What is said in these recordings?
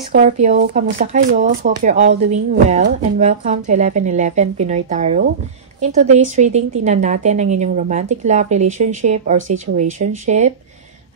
Scorpio, kamusta kayo? Hope you're all doing well and welcome to 1111 Pinoy Tarot. In today's reading, tingnan natin ang inyong romantic love, relationship, or situationship.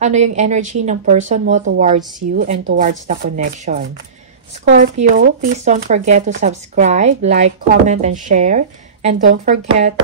Ano yung energy ng person mo towards you and towards the connection. Scorpio, please don't forget to subscribe, like, comment, and share. And don't forget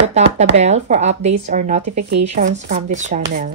to tap the bell for updates or notifications from this channel.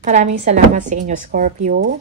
Maraming salamat sa inyo, Scorpio.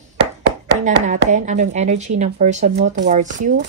Tingnan natin anong energy ng person mo towards you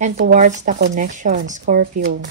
and towards the connection, Scorpio.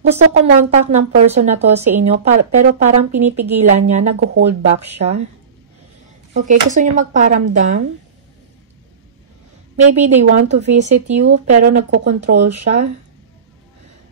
Gusto ko contact ng person na to sa inyo, pero parang pinipigilan niya, nag-hold back siya. Okay, gusto niya magparamdam. Maybe they want to visit you, pero nagko-control siya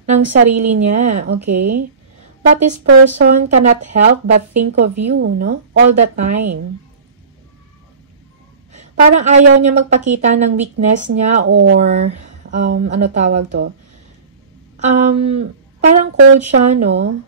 ng sarili niya, okay? But this person cannot help but think of you, no? All the time. Parang ayaw niya magpakita ng weakness niya or, ano tawag to? Parang cold siya, no?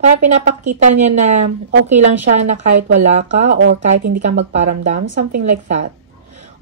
Parang pinapakita niya na okay lang siya na kahit wala ka or kahit hindi ka magparamdam. Something like that.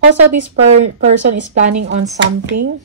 Also, this person is planning on something.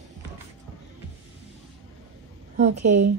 Okay.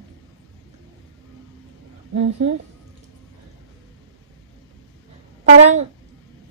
Parang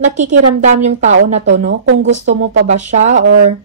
nakikiramdam yung tao na to, no? Kung gusto mo pa ba siya or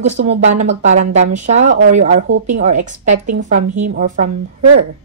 gusto mo ba na magparamdam siya or you are hoping or expecting from him or from her.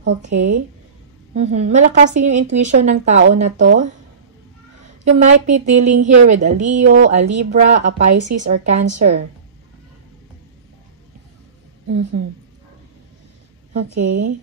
Okay. Malakas yung intuition ng tao na to. You might be dealing here with a Leo, a Libra, a Pisces, or Cancer. Okay.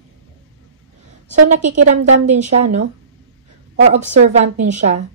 So, nakikiramdam din siya, no? Or observant din siya.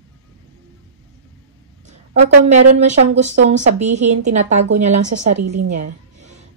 Or kung meron man siyang gustong sabihin, tinatago niya lang sa sarili niya.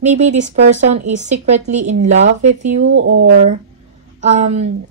Maybe this person is secretly in love with you or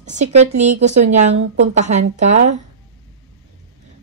secretly gusto niyang puntahan ka,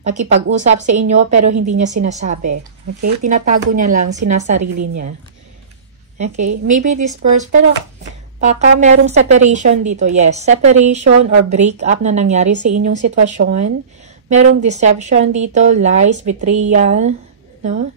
makipag-usap sa inyo pero hindi niya sinasabi. Okay? Tinatago niya lang, sinasarili niya. Okay? Maybe this person, pero baka merong separation dito. Yes, separation or breakup na nangyari sa inyong sitwasyon. Merong deception dito, lies, betrayal, no?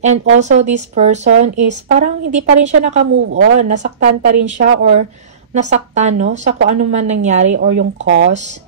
And also this person is parang hindi pa rin siya naka-move on, nasaktan pa rin siya or nasaktan, no, sa kung ano man nangyari or yung cause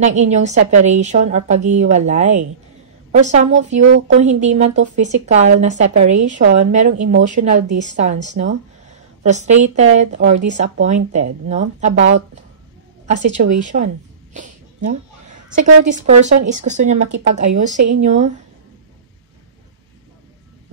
ng inyong separation or paghiwalay. Or some of you, kung hindi man to physical na separation, merong emotional distance, no? Frustrated or disappointed, no? About a situation, no? Siguro this person is gusto niya makipag-ayos sa inyo.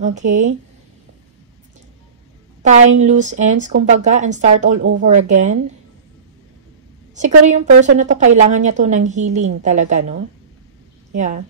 Okay? Tying loose ends, kumbaga, and start all over again. Siguro yung person na to, kailangan niya to ng healing talaga, no? Yeah.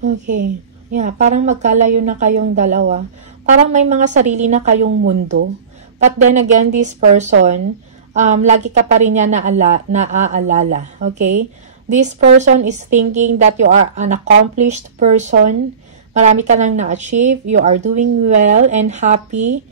Okay. Yeah, parang magkalayo na kayong dalawa. Parang may mga sarili na kayong mundo. But then again, this person, lagi ka pa rin niya naaalala. Okay? This person is thinking that you are an accomplished person. Marami ka nang na-achieve. You are doing well and happy,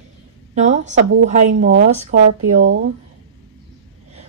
no? Sa buhay mo, Scorpio.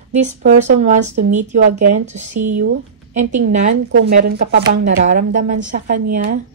This person wants to meet you again, to see you. And tingnan kung meron ka pa bang nararamdaman sa kanya.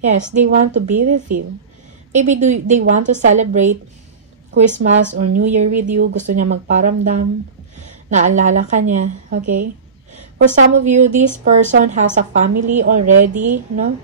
Yes, they want to be with you. Maybe they want to celebrate Christmas or New Year with you. Gusto niya magparamdam. Naalala ka niya. Okay? For some of you, this person has a family already, no?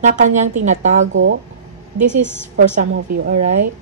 Na kanyang tinatago. This is for some of you, alright?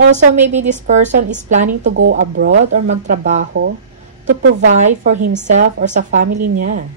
Also, maybe this person is planning to go abroad or magtrabaho to provide for himself or sa family niya.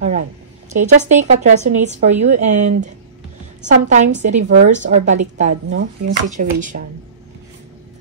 Alright. Okay, just take what resonates for you and sometimes reverse or baliktad, no? Yung situation.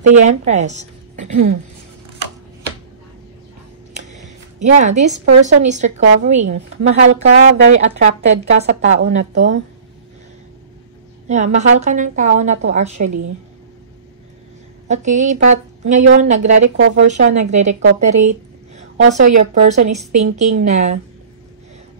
The Empress. Yeah, this person is recovering. Mahal ka, very attracted ka sa tao na to. Yeah, mahal ka ng tao na to actually. Okay, but ngayon, nagre-recover siya, nagre-recuperate. Also, your person is thinking na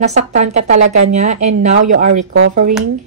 nasaktan ka talaga niya and now you are recovering.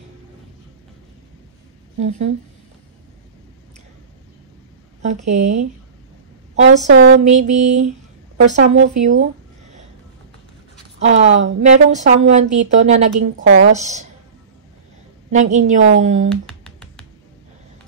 Okay. Also, maybe, for some of you, merong someone dito na naging cause ng inyong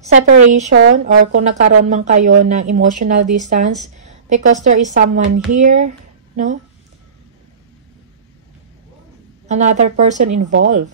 separation or kung nagkaroon man kayo ng emotional distance because there is someone here, no? Another person involved.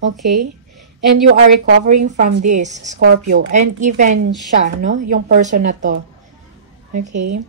Okay? And you are recovering from this, Scorpio. And even siya, no? Yung person na to. Okay?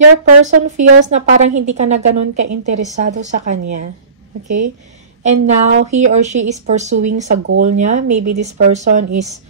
Your person feels na parang hindi ka na ganun ka-interesado sa kanya. Okay? And now, he or she is pursuing sa goal niya. Maybe this person is,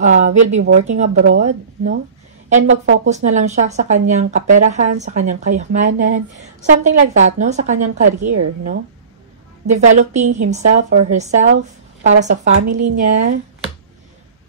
will be working abroad, no? And mag-focus na lang siya sa kanyang kaperahan, sa kanyang kayamanan. Something like that, no? Sa kanyang career, no? Developing himself or herself para sa family niya,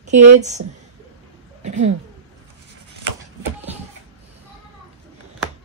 kids.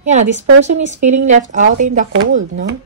Yeah, this person is feeling left out in the cold, no?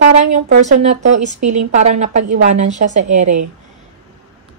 Parang yung person na to is feeling parang napag-iwanan siya sa ere.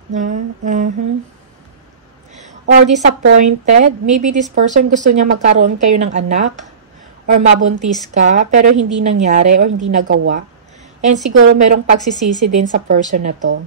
No? Or disappointed. Maybe this person gusto niya magkaroon kayo ng anak or mabuntis ka pero hindi nangyari or hindi nagawa. And siguro merong pagsisisi din sa person na to.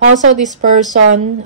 Also, this person,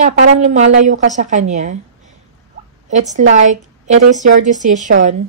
parang lumalayo ka sa kanya. It's like, it is your decision,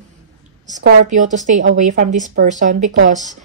Scorpio, to stay away from this person because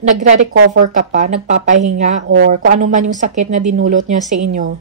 nagre-recover ka pa, nagpapahinga, or kung ano man yung sakit na dinulot niya sa inyo.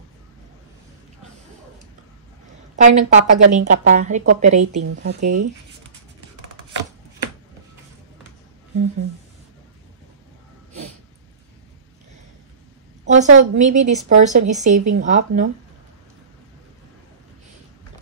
Parang nagpapagaling ka pa, recuperating, okay? Also, maybe this person is saving up, no?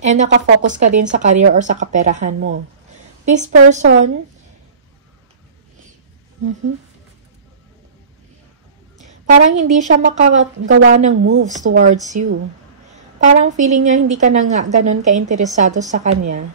And nakafocus ka din sa career or sa kaperahan mo. This person, parang hindi siya makagawa ng moves towards you. Parang feeling niya hindi ka na nga ganun ka-interesado sa kanya.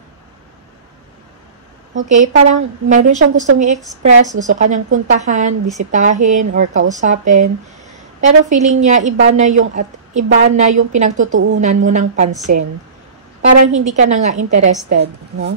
Okay, parang meron siyang gustong i-express, gusto kanyang puntahan, bisitahin, or kausapin. Pero feeling niya iba na yung pinagtutuunan mo ng pansin. Parang hindi ka na nga interested, no?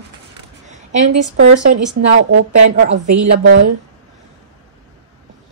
And this person is now open or available,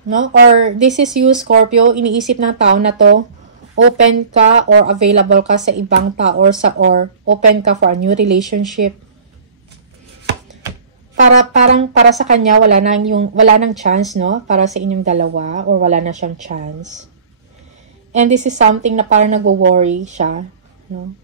no? Or this is you, Scorpio, iniisip ng tao na to, open ka or available ka sa ibang tao or open ka for a new relationship. Para sa kanya wala nang chance, no? Para sa inyong dalawa or wala na siyang chance. And this is something na parang nag-worry siya, no?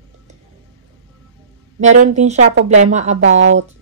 Meron din siya problema about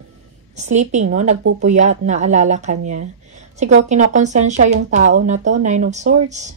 sleeping, no? Nagpupuyat, naalala ka niya. Siguro kinokonsern siya yung tao na to, Nine of Swords.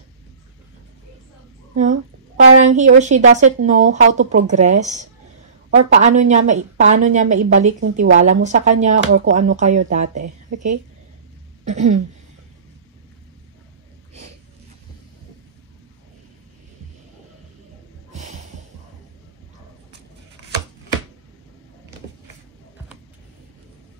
No? Parang he or she doesn't know how to progress or paano niya maibalik yung tiwala mo sa kanya or kung ano kayo dati. Okay?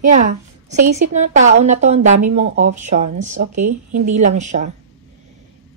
Yeah. Sa isip ng tao na to, ang dami mong options. Okay? Hindi lang siya.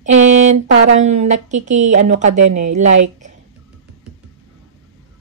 And parang ka din eh. Like,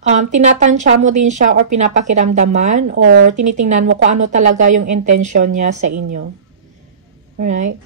tinatansya mo din siya or pinapakiramdaman or tinitingnan mo kung ano talaga yung intention niya sa inyo. Alright?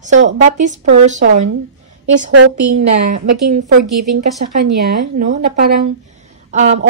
So, but this person is hoping na maging forgiving ka sa kanya, no? Na parang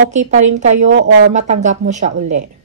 okay pa rin kayo or matanggap mo siya uli.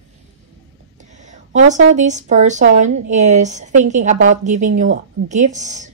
Also, this person is thinking about giving you gifts,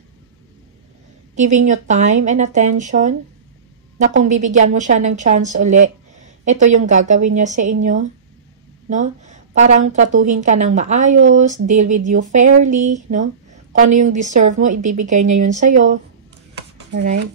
giving you time and attention, na kung bibigyan mo siya ng chance uli, ito yung gagawin niya sa inyo, no? Parang tratuhin ka ng maayos, deal with you fairly, no? Kung ano yung deserve mo, ibibigay niya yun sa'yo. Alright?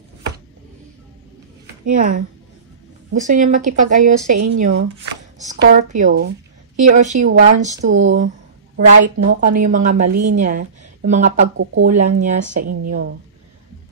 Yeah. Gusto niya makipag-ayos sa inyo, Scorpio. He or she wants to right, no? Kung ano yung mga mali niya. yung mga pagkukulang niya sa inyo.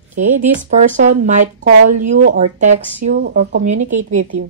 Okay, this person might call you or text you or communicate with you.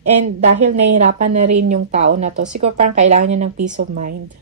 And dahil nahihirapan na rin yung tao na to, siguro parang kailangan niya ng peace of mind.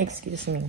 Excuse me.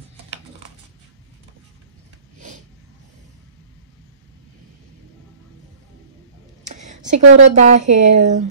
Siguro dahil,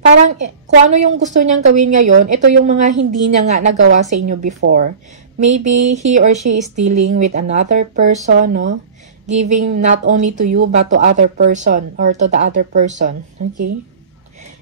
parang kung ano yung gusto niyang gawin ngayon, ito yung mga hindi niya nga nagawa sa inyo before. Maybe he or she is dealing with another person, no? Giving not only to you, but to other person or to the other person. Okay?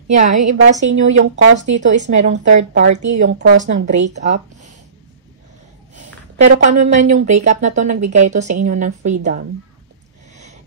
Yeah, yung iba sa inyo, yung cause dito is merong third party, yung cause ng breakup. Pero kung ano man yung breakup na to, nagbigay ito sa inyo ng freedom.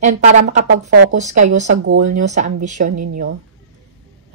And para makapag-focus kayo sa goal nyo, sa ambisyon ninyo.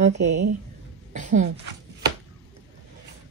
Okay?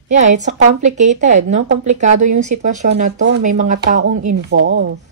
Yeah, it's a complicated, no? Komplikado yung sitwasyon na to. May mga taong involved.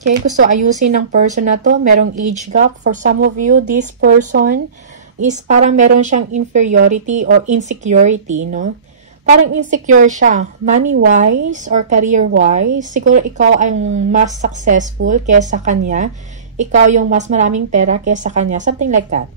Okay, gusto ayusin ng person na to. Merong age gap. For some of you, this person is parang meron siyang inferiority or insecurity, no? Parang insecure siya. Money-wise or career-wise. Siguro ikaw ang mas successful kesa kanya. Ikaw yung mas maraming pera kesa kanya. Something like that.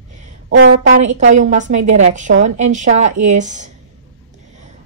Or parang ikaw yung mas may direction and siya is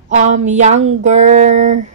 younger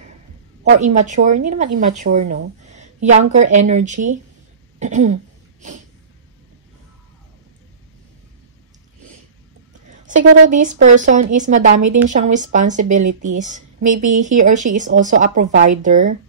or immature. Hindi naman immature, no? Younger energy. Siguro this person is madami din siyang responsibilities. Maybe he or she is also a provider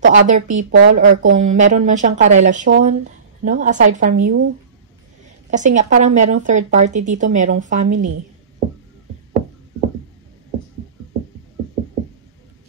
to other people or kung meron man siyang karelasyon, no? Aside from you. Kasi nga parang merong third party dito, merong family.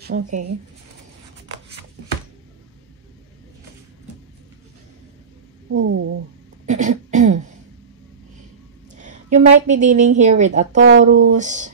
Okay. Ooh. You might be dealing here with a Taurus,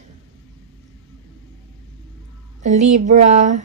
Libra,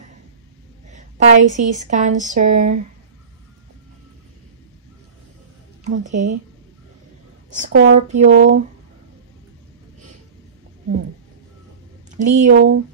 Pisces, Cancer. Okay. Scorpio, Leo.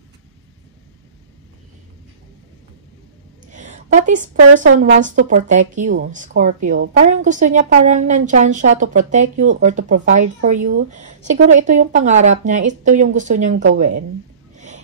But this person wants to protect you, Scorpio. Parang gusto niya, parang nandyan siya to protect you or to provide for you. Siguro ito yung pangarap niya, ito yung gusto niyang gawin.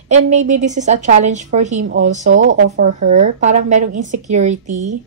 And maybe this is a challenge for him also or for her. Parang merong insecurity.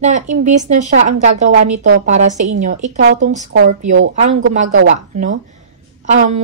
Na imbis na siya ang gagawa nito para sa inyo, ikaw tong Scorpio ang gumagawa, no?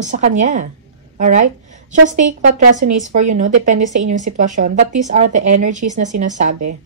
Sa kanya. Alright? Just take what resonates for you, no? Depende sa inyong sitwasyon. But these are the energies na sinasabi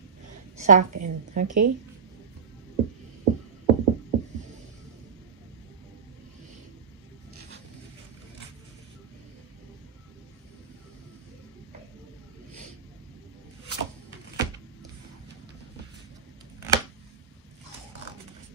sa akin. Okay?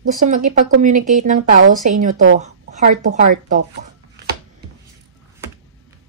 Gusto magipag-communicate ng tao sa inyo to, heart-to-heart talk.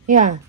Yeah.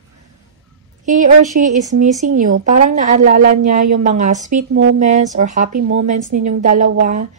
He or she is missing you. Parang naalala niya yung mga sweet moments or happy moments ninyong dalawa.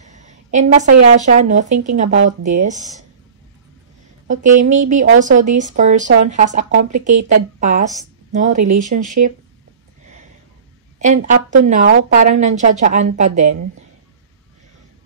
And masaya siya, no, thinking about this. Okay, maybe also this person has a complicated past, no, relationship. And up to now, parang nandiyan pa din.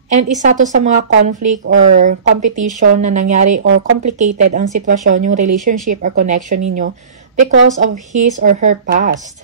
And isa to sa mga conflict or competition na nangyari or complicated ang sitwasyon, yung relationship or connection ninyo because of his or her past.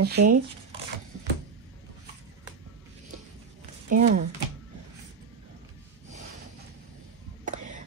Okay? Yeah.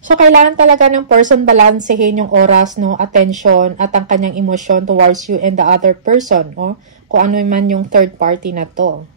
So, kailangan talaga ng person balansehin yung oras, no, attention at ang kanyang emosyon towards you and the other person, o kung ano man yung third party na to.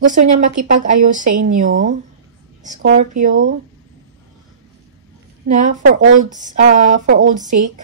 Gusto niya makipag-ayos sa inyo, Scorpio, na for old sake.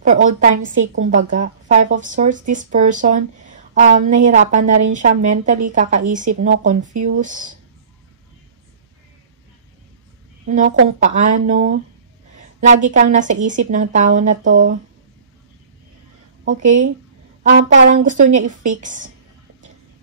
For old time's sake, kumbaga. Five of Swords, this person, nahirapan na rin siya mentally, kakaisip, no, confused. No, kung paano. Lagi kang nasa isip ng tao na to. Okay? Parang gusto niya i-fix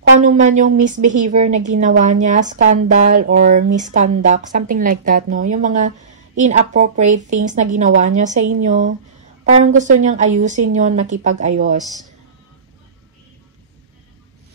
kung ano man yung misbehavior na ginawa niya, scandal or misconduct, something like that, no? Yung mga inappropriate things na ginawa niya sa inyo, parang gusto niyang ayusin yon, makipag-ayos.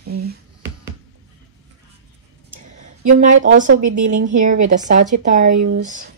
Okay. You might also be dealing here with a Sagittarius.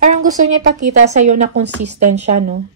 Parang gusto niya ipakita sa iyo na consistent siya, no?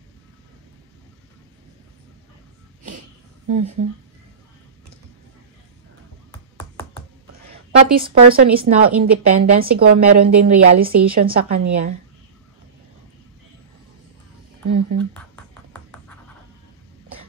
But this person is now independent. Siguro meron din realization sa kanya.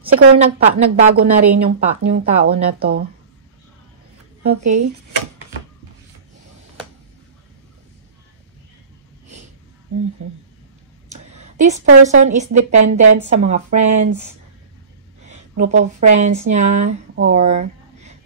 Siguro nagbago na rin yung tao na to. Okay? This person is dependent sa mga friends, group of friends niya, or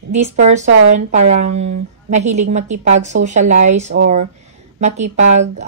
this person parang mahilig makipag-socialize or makipag-meet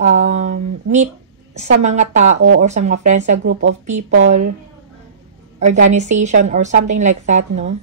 sa mga tao or sa mga friends, sa group of people, organization, or something like that, no?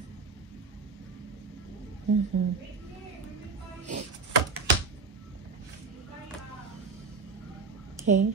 Okay.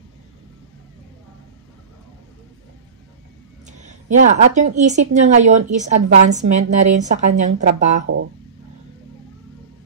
Yeah, at yung isip niya ngayon is advancement na rin sa kanyang trabaho.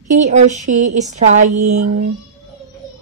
He or she is trying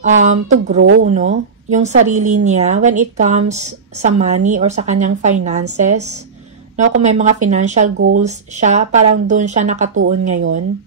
to grow, no? Yung sarili niya when it comes sa money or sa kanyang finances. No, kung may mga financial goals siya, parang doon siya nakatuon ngayon.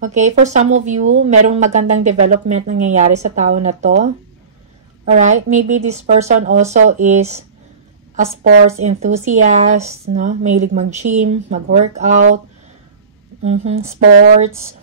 Okay, for some of you, merong magandang development nangyayari sa tao na to. Alright, maybe this person also is a sports enthusiast, no? Mahilig mag-gym, mag-workout, sports.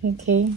Okay.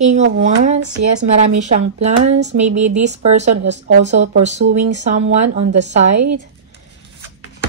King of Wands, yes, marami siyang plans. Maybe this person is also pursuing someone on the side.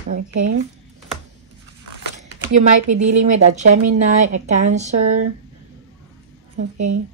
Okay. You might be dealing with a Gemini, a Cancer. Okay.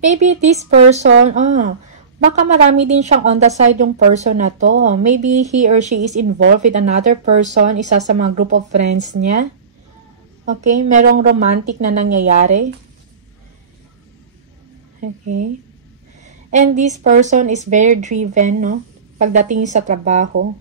Maybe this person, baka marami din siyang on the side yung person na to. Maybe he or she is involved with another person, isa sa mga group of friends niya. Okay, merong romantic na nangyayari. Okay. And this person is very driven, no? Pagdating sa trabaho.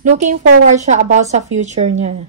Looking forward siya about sa future niya.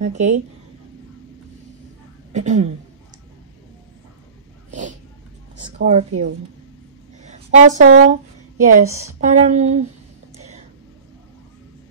Okay? Scorpio. Also, yes, parang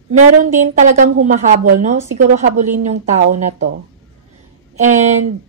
meron din talagang humahabol, no? Siguro habulin yung tao na to. And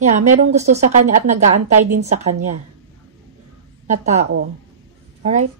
yeah, merong gusto sa kanya at nag-aantay din sa kanya na tao. Alright?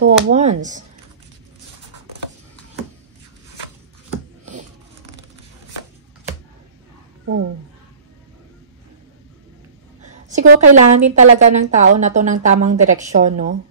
Two of Wands. Siguro kailangan din talaga ng tao na to ng tamang direksyon, no?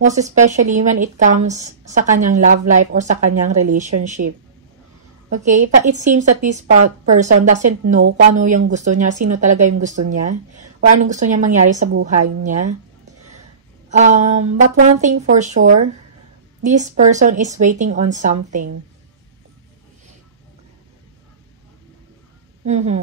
Most especially when it comes sa kanyang love life or sa kanyang relationship. Okay? But it seems that this person doesn't know kung ano yung gusto niya, sino talaga yung gusto niya, or anong gusto niya mangyari sa buhay niya. But one thing for sure, this person is waiting on something.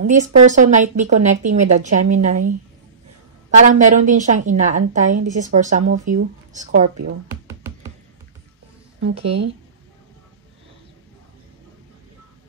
This person might be connecting with a Gemini. Parang meron din siyang inaantay. This is for some of you, Scorpio. Okay.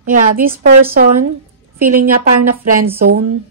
Yeah, this person, feeling niya parang na friend zone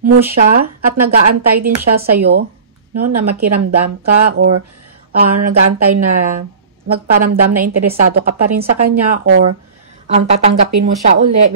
mo siya at nag-aantay din siya sa'yo, no? Na makiramdam ka or nag-aantay na magparamdam na interesado ka pa rin sa kanya or tatanggapin mo siya uli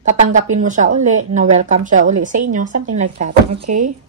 tatanggapin mo siya uli, na welcome siya uli sa inyo, something like that. Okay?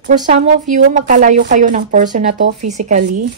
For some of you, magkalayo kayo ng person na to physically.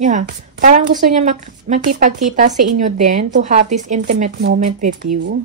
Yeah. Parang gusto niya makipagkita sa inyo din to have this intimate moment with you.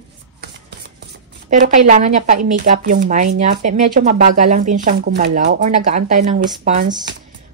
Pero kailangan niya pa i-make up yung mind niya. Medyo mabagal lang din siyang gumalaw or nag-aantay ng response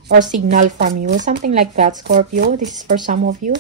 or signal from you. Something like that, Scorpio. This is for some of you.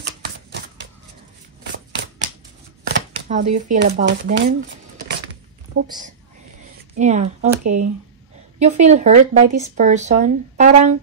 How do you feel about them? Oops. Yeah, okay. You feel hurt by this person. Parang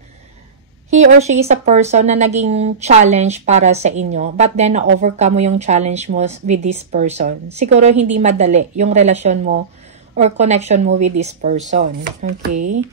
he or she is a person na naging challenge para sa inyo. But then, na-overcome mo yung challenge mo with this person. Siguro hindi madali yung relasyon mo or connection mo with this person. Okay?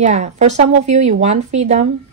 Yeah. For some of you, you want freedom.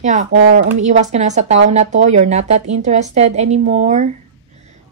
Yeah. Or umiiwas ka na sa tao na to. You're not that interested anymore.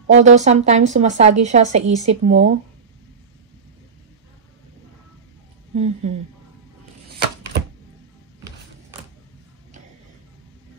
Although sometimes sumasagi siya sa isip mo.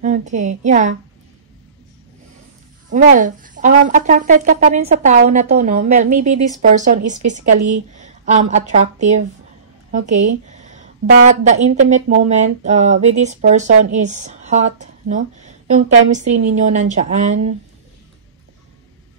Okay, yeah. Well, attracted ka pa rin sa tao na to, no? Well, maybe this person is physically attractive, okay? But the intimate moment with this person is hot, no? Yung chemistry ninyo nandyan.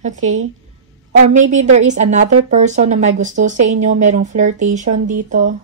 Okay? Or maybe there is another person na may gusto sa inyo, merong flirtation dito.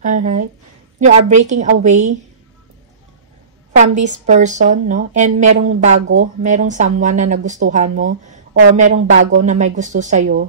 Alright? You are breaking away from this person, no? And merong bago, merong someone na nagustuhan mo, or merong bago na may gusto sa'yo.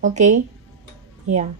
Okay? Yeah.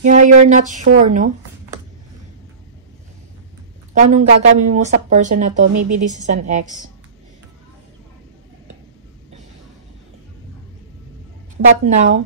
Yeah, you're not sure, no? Kung anong gagawin mo sa person na to, maybe this is an ex. But now,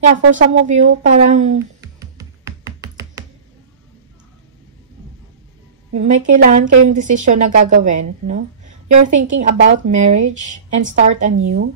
yeah, for some of you, parang may kailangan kayong desisyon na gagawin, no? You're thinking about marriage and start anew.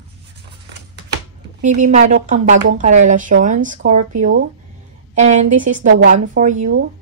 Maybe meron kang bagong karelasyon, Scorpio, and this is the one for you.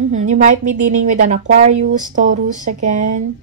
You might be dealing with an Aquarius, Taurus again.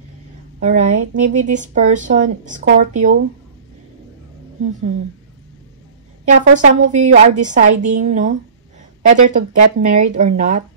Alright, maybe this person, Scorpio. Yeah, for some of you, you are deciding, no, whether to get married or not.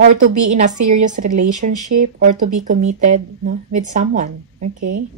Or to be in a serious relationship or to be committed, no, with someone. Okay?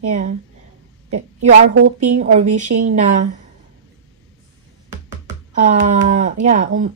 Yeah. You are hoping or wishing na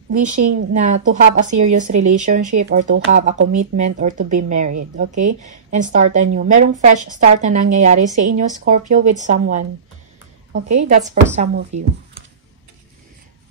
wishing na to have a serious relationship or to have a commitment or to be married, okay? And start anew. Merong fresh start na nangyayari sa inyo, Scorpio, with someone. Okay? That's for some of you.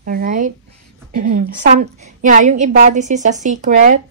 Alright? Yung iba, this is a secret.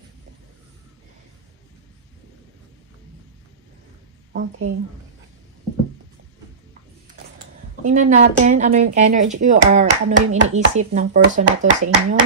Okay. Tingnan natin ano yung energy or ano yung iniisip ng person na to sa inyo.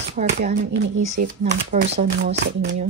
Scorpio, anong iniisip ng person mo sa inyo?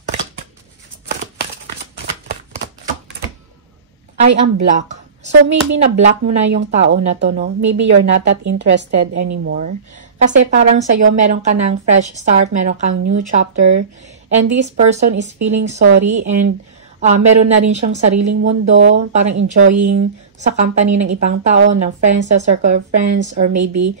I am blocked. So, maybe na-block mo na yung tao na to, no? Maybe you're not that interested anymore. Kasi parang sa'yo, meron ka ng fresh start, meron kang new chapter, and this person is feeling sorry, and meron na rin siyang sariling mundo, parang enjoying sa company ng ibang tao, ng friends, sa circle of friends, or maybe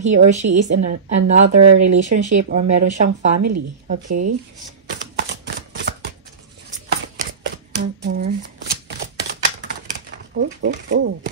he or she is in another relationship, or meron siyang family. Okay? Ang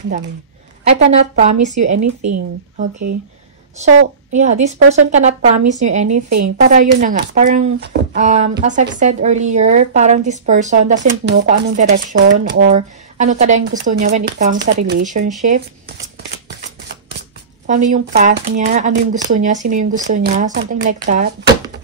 dami. I cannot promise you anything. Okay? So, yeah, this person cannot promise you anything. Para yun na nga. Parang, as I've said earlier, parang this person doesn't know kung anong direction or ano talagang gusto niya when it comes sa relationship. Ano yung path niya, ano yung gusto niya, sino yung gusto niya, something like that.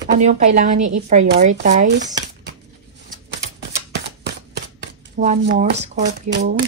Ano yung kailangan niya i-prioritize. One more, Scorpio.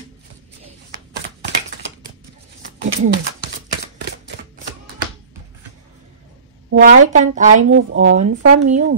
Why can't I move on from you?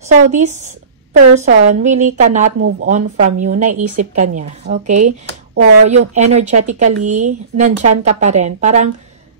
So, this person really cannot move on from you, naisip ka niya, okay? Or yung energetically, nandyan ka pa rin. Parang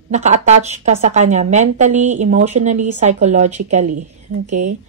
naka-attach ka sa kanya mentally, emotionally, psychologically, okay?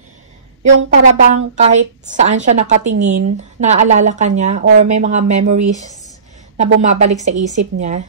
Yung parabang kahit saan siya nakatingin, naaalala ka niya, or may mga memories na bumabalik sa isip niya.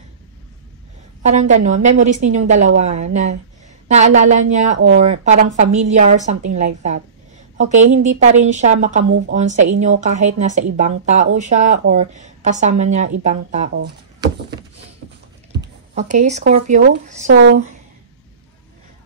Parang ganun, memories ninyong dalawa na naalala niya or parang familiar, something like that. Okay, hindi pa rin siya makamove on sa inyo kahit nasa ibang tao siya or kasama niya ibang tao. Okay, Scorpio. So,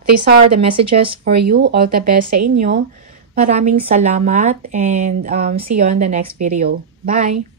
these are the messages for you. All the best sa inyo. Maraming salamat and see you on the next video. Bye!